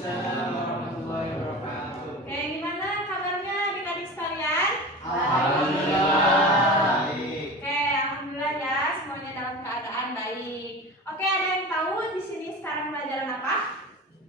Waalaikumsalam warahmatullahi wabarakatuh. Oke, gimana kabarnya adik-adik sekalian? Alhamdulillah. Oke, alhamdulillah ya, semuanya dalam keadaan baik. Oke, ada yang tahu di sini sekarang pelajaran apa?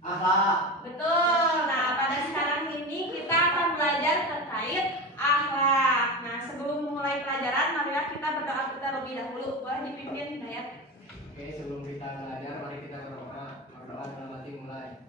Akhlak. Betul. Nah, pada sekarang ini kita akan belajar terkait akhlak. Nah, sebelum mulai pelajaran, marilah kita berdoa terlebih dahulu. Boleh dipimpin Hidayat? Oke, sebelum kita belajar, mari kita berdoa. Berdoa dalam hati mulai.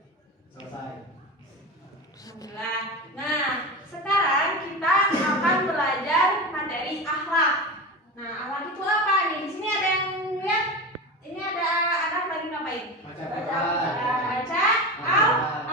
Selesai. Alhamdulillah. Nah, sekarang kita akan belajar materi akhlak. Nah, akhlak itu apa nih? Di sini ada yang lihat? Ini ada anak lagi ngapain? Baca Baca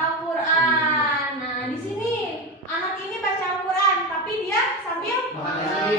Al-Quran. Nah, di sini anak ini baca Al-Quran, tapi dia sambil makan.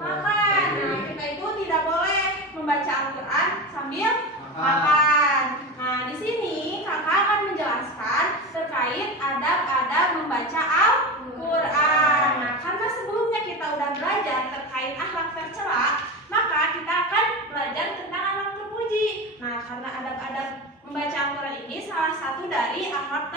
Nah, kita itu tidak boleh membaca Al-Quran sambil makan. Nah, di sini kakak akan menjelaskan terkait adab-adab membaca Al-Quran. Nah, karena sebelumnya kita udah belajar terkait akhlak tercela, maka kita akan belajar tentang akhlak terpuji. Nah, karena adab-adab membaca Al-Quran ini salah satu dari akhlak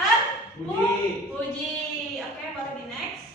terpuji. Oke, boleh di next.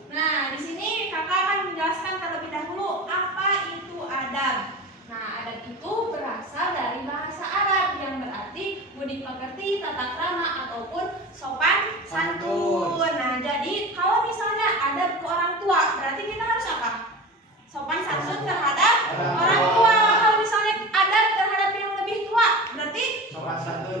Nah, di sini kakak akan menjelaskan terlebih dahulu apa itu adab. Nah, adab itu berasal dari bahasa Arab yang berarti budi pekerti, tata krama ataupun sopan santun. Nah, jadi kalau misalnya adab ke orang tua, berarti kita harus apa? Sopan santun terhadap orang tua. Kalau misalnya adab terhadap yang lebih tua, berarti sopan santun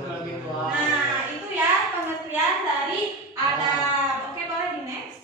ke lebih tua. nah, itu ya pengertian dari adab. Oke, boleh di next.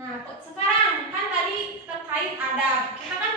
Nah, sekarang kan tadi terkait adab. Kita kan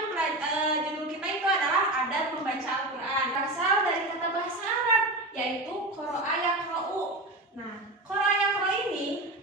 judul kita itu adalah adab membaca Al-Quran. Berasal dari kata bahasa Arab yaitu qara'a yaqra'u. Nah, qara'a yaqra'u ini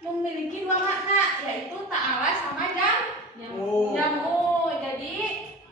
memiliki dua makna, yaitu ta'ala sama jam'u. Jadi,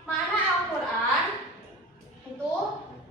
makna Al-Quran itu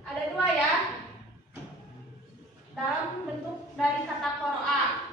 ada dua ya. Dalam bentuk dari kata qara'a.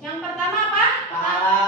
Yang pertama apa? Ta'ala.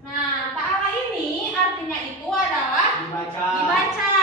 Nah, ta'ala ini artinya itu adalah dibaca.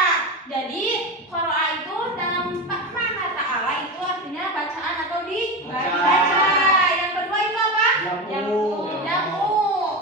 Jadi, qara'a itu dalam makna ta'ala itu artinya bacaan atau dibaca. Yang kedua itu apa? Jamu.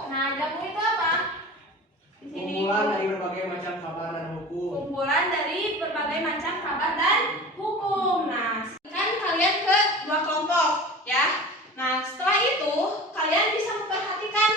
Nah, jamu itu apa? Di sini Kumpulan dari berbagai macam kabar dan hukum. Kumpulan dari berbagai macam kabar dan hukum. Nah, kan kalian ke dua kelompok ya. Nah, setelah itu kalian bisa memperhatikan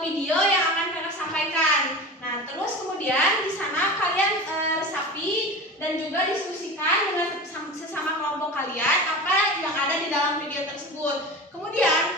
video yang akan kakak sampaikan. Nah, terus kemudian di sana kalian resapi dan juga diskusikan dengan sesama kelompok kalian apa yang ada di dalam video tersebut. Kemudian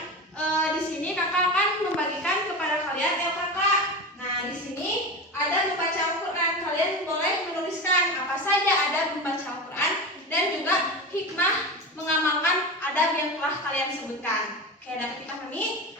di sini kakak akan membagikan kepada kalian kakak. Nah, di sini ada membaca Al-Quran. Kalian boleh menuliskan apa saja ada membaca Al-Quran dan juga hikmah mengamalkan adab yang telah kalian sebutkan. Oke, dapat dipahami?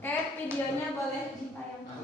Oke, videonya boleh ditayangkan.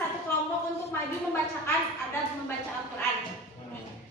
Satu kelompok untuk maju membacakan adab membaca Al-Quran.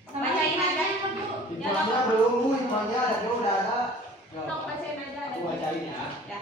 Bacain aja Bu. Hikmahnya belum, hikmahnya ada udah ada. Sok bacain aja. Aku bacain ya. Ya.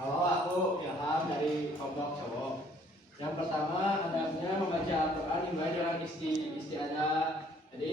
Halo, aku Ilham dari kelompok cowok. Yang pertama adabnya membaca Al-Quran dimulai dengan isti'adzah. Jadi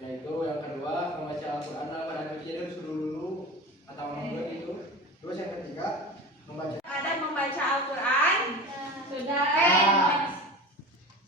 yaitu yang kedua membaca Al-Quran pada kejadian suruh dulu atau membuat itu. Terus yang ketiga membaca Adab membaca Al-Quran. Sudah.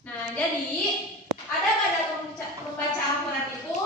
Nah, jadi adab membaca Al-Quran itu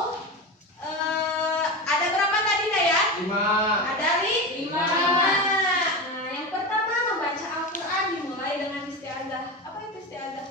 ada berapa tadi ya? 5. Ada 5. Nah, yang pertama membaca Al-Quran dimulai dengan isti'adzah. Apa itu isti'adzah?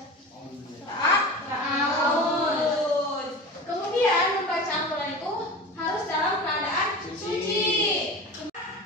Ta'awudz. Kemudian membaca Al-Quran itu harus dalam keadaan suci.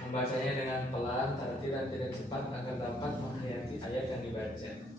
Membacanya dengan pelan, tertil dan tidak cepat agar dapat menghayati ayat yang dibaca.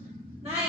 Nah,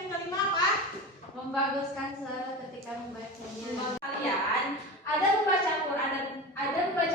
yang kelima apa? Membaguskan suara ketika membacanya. Kalian ada membaca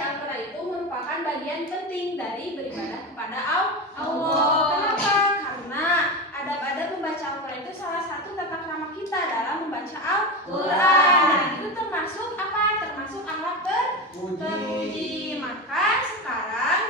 Al-Quran itu merupakan bagian penting dari beribadah kepada Allah. Kenapa? Karena adab-adab membaca Al-Quran itu salah satu tata krama kita dalam membaca Al-Quran. Dan itu termasuk apa? Termasuk akhlak terpuji. Maka sekarang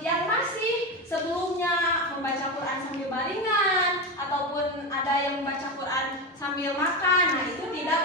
yang masih sebelumnya membaca Quran sambil baringan ataupun ada yang membaca Quran sambil makan, nah itu tidak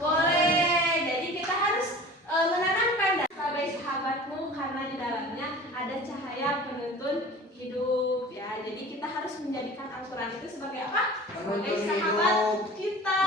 boleh. Jadi kita harus menanamkan sebagai sahabatmu karena di dalamnya ada cahaya penuntun hidup ya. Jadi kita harus menjadikan Al-Quran itu sebagai apa? Sebagai sahabat kita.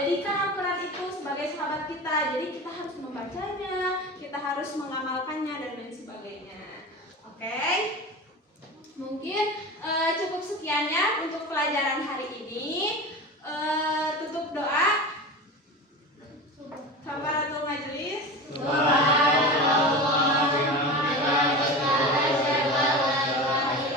Jadikan Al-Quran itu sebagai sahabat kita. Jadi kita harus membacanya, kita harus mengamalkannya dan lain sebagainya. Oke? Mungkin cukup sekian ya untuk pelajaran hari ini.